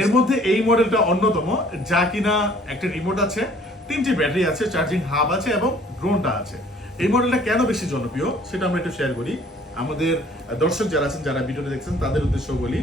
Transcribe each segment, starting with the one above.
এর মধ্যে এই মডেলটা অন্যতম, যা কিনা একটা রিমোট আছে, 3টি ব্যাটারি আছে, চার্জিং হাব আছে এবং ড্রোনটা আছে। এই মডেলটা কেন বেশি জনপ্রিয় সেটা আমরা একটু শেয়ার করি। আমাদের দর্শক যারা আছেন, যারা ভিডিওটা দেখছেন, তাদের উদ্দেশ্য বলি।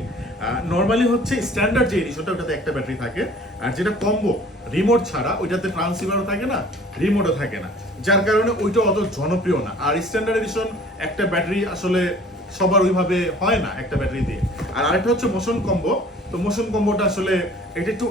নর্মালি হচ্ছে স্ট্যান্ডার্ড যে এডিশনটা, ওটাতে একটা ব্যাটারি থাকে, আর যেটা কম্বো রিমোট ছাড়া ওইটাতে ট্রান্সিভারও থাকে না, রিমোটও থাকে না, যার কারণে ওইটা অত জনপ্রিয় না। আর স্ট্যান্ডার্ড এডিশন একটা ব্যাটারি আসলে সবার ওইভাবে হয় না একটা ব্যাটারি দিয়ে। আর আরেকটা হচ্ছে মোশন কম্বো। তো মোশন কম্বোটা আসলে এটা একটু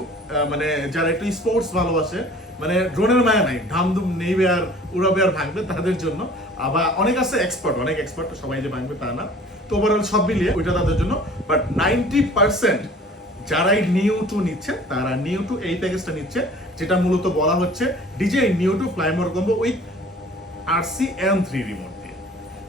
মানে যারা একটু স্পোর্টস ভালোবাসে, মানে ড্রোনের মায়া নাই, ধামধুম নেইবে আর উড়াবে আর ভাঙবে, তাদের জন্য। আবার অনেক আছে এক্সপার্ট, অনেক এক্সপার্ট, সবাই যে ভাঙবে তা না। তো ওভারঅল সব মিলিয়ে ওইটা তাদের জন্য। বাট 90% যারাই নিউ টু নিচ্ছে, তারা নিউ টু এই প্যাকেজটা নিচ্ছে, যেটা মূলত বলা হচ্ছে DJI new two fly more combo with RC-M3 remote দিয়ে।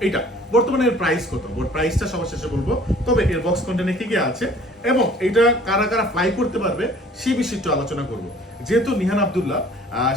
এইটা বর্তমানে এর প্রাইস কত, প্রাইসটা সবার শেষে বলবো। তবে এর বক্স কন্টেন্টে কি কি আছে এবং এটা কারা কারা ফ্লাই করতে পারবে সেই বিষয়ে একটু আলোচনা করব। যেহেতু নিহান আব্দুল্লাহ,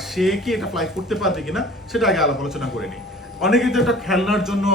সে কি এটা ফ্লাই করতে পারবে কিনা সেটা আগে আলাপ আলোচনা করে নিই। অনেকেই তো একটা খেলনার জন্য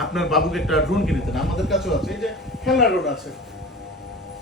আপনার বাবুকে একটা ড্রোন কিনে দেন, আমাদের কাছেও আছে, এই যে খেলনার ড্রোন আছে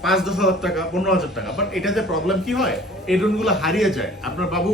5-10 হাজার টাকা, 15 হাজার টাকা। বাট এটাতে প্রবলেম কি হয়, এই ড্রোনগুলো হারিয়ে যায়। আপনার বাবু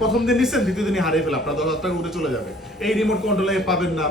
প্রথম দিন নিচ্ছেন, দ্বিতীয় দিনই হারিয়ে ফেলে, আপনার 10 হাজার টাকা উঠে চলে যাবে। এই রিমোট কন্ট্রোলে পাবেন না,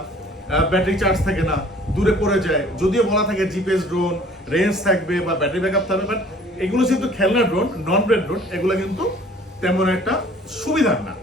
ব্যাটারি চার্জ থাকে না, দূরে পড়ে যায়। যদিও বলা থাকে জিপিএস ড্রোন, রেঞ্জ থাকবে বা ব্যাটারি ব্যাকআপ থাকবে, বাট এগুলো যেহেতু খেলনা ড্রোন, নন ব্রেড ড্রোন, এগুলো কিন্তু তেমন একটা সুবিধার না।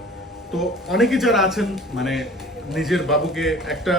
তো অনেকে যারা আছেন মানে নিজের বাবুকে একটা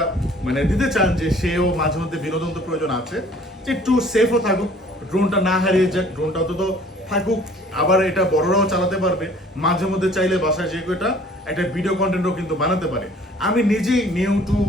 মানে দিতে চান, যে সেও মাঝে মধ্যে বিনোদন তো প্রয়োজন আছে, যে একটু সেফও থাকুক, ড্রোনটা না হারিয়ে যাক, ড্রোনটা অন্তত থাকুক, আবার এটা বড়রাও চালাতে পারবে, মাঝে মধ্যে চাইলে বাসায় যে এটা একটা ভিডিও কন্টেন্টও কিন্তু বানাতে পারে। আমি নিজেই নিউ টু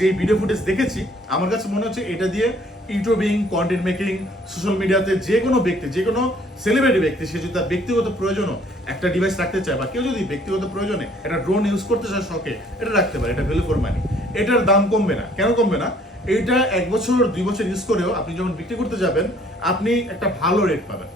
যে ভিডিও ফুটেজ দেখেছি, আমার কাছে মনে হচ্ছে এটা দিয়ে ইউটিউবিং, কন্টেন্ট মেকিং, সোশ্যাল মিডিয়াতে যে কোনো ব্যক্তি, যে কোনো সেলিব্রিটি ব্যক্তি, সে যদি তার ব্যক্তিগত প্রয়োজনও একটা ডিভাইস রাখতে চায়, বা কেউ যদি ব্যক্তিগত প্রয়োজনে একটা ড্রোন ইউজ করতে চায় শখে, এটা রাখতে পারে। এটা ভ্যালু ফর মানি। এটার দাম কমবে না। কেন কমবে না? এইটা 1 বছর 2 বছর ইউজ করেও আপনি যখন বিক্রি করতে যাবেন, আপনি একটা ভালো রেট পাবেন।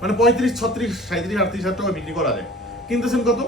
মানে 35, 36, 37, 38 হাজার টাকা বিক্রি করা যায়, কিনতেছেন কত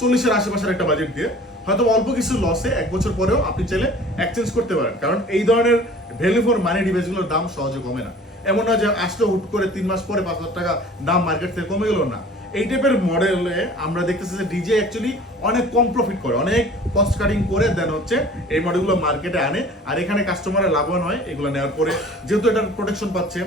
40-এর আশেপাশের একটা বাজেট দিয়ে। হয়তো অল্প কিছু লসে 1 বছর পরেও আপনি চাইলে এক্সচেঞ্জ করতে পারেন, কারণ এই ধরনের ভ্যালু ফর মানি ডিভাইসগুলোর দাম সহজে কমে না। এমন না যে আসলে হুট করে 3 মাস পরে 5 হাজার টাকা দাম মার্কেট থেকে কমে গেল না। এই টাইপের মডেলে আমরা দেখতেছি যে ডিজে অ্যাকচুয়ালি অনেক কম প্রফিট করে, অনেক কস্ট কাটিং করে দেন হচ্ছে এই মডেলগুলো মার্কেটে আনে। আর এখানে কাস্টমারের লাভবান হয় এগুলো নেওয়ার পরে, যেহেতু এটার প্রোটেকশন পাচ্ছে,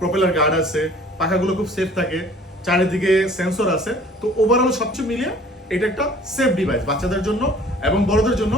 প্রপেলার গার্ড আছে, পাখাগুলো খুব সেফ থাকে, চারিদিকে সেন্সর আছে। তো ওভারঅল সবচেয়ে মিলিয়ে এটা একটা সেফ ডিভাইস বাচ্চাদের জন্য এবং বড়দের জন্য।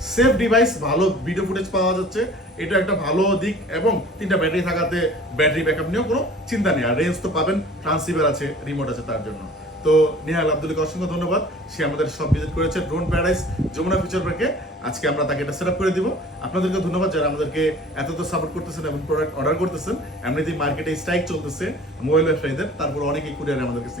সেফ ডিভাইস, ভালো ভিডিও ফুটেজ পাওয়া যাচ্ছে, এটা একটা ভালো দিক। এবং 3টা ব্যাটারি থাকাতে ব্যাটারি ব্যাকআপ নিয়েও কোনো চিন্তা নেই। আর রেঞ্জ তো পাবেন, ট্রান্সিভার আছে, রিমোট আছে তার জন্য। তো নিহাল আব্দুল্লাহকে অসংখ্য ধন্যবাদ, সে আমাদের সব ভিজিট করেছে ড্রোন প্যারাডাইস যমুনা ফিউচার পার্কে। আজকে আমরা তাকে এটা সেট আপ করে দিব। আপনাদেরকে ধন্যবাদ যারা আমাদেরকে এত সাপোর্ট করতেছেন এবং প্রোডাক্ট অর্ডার করতেছেন। এমনিতেই মার্কেটে স্ট্রাইক চলতেছে মোবাইল ব্যবসায়ীদের, তারপর অনেকেই কুরিয়ারে আমাদের কাছে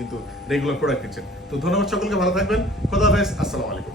কিন্তু রেগুলার প্রোডাক্ট নিচ্ছেন। তো ধন্যবাদ সকলকে, ভালো থাকবেন, খোদা হাফেজ, আসসালামু আলাইকুম।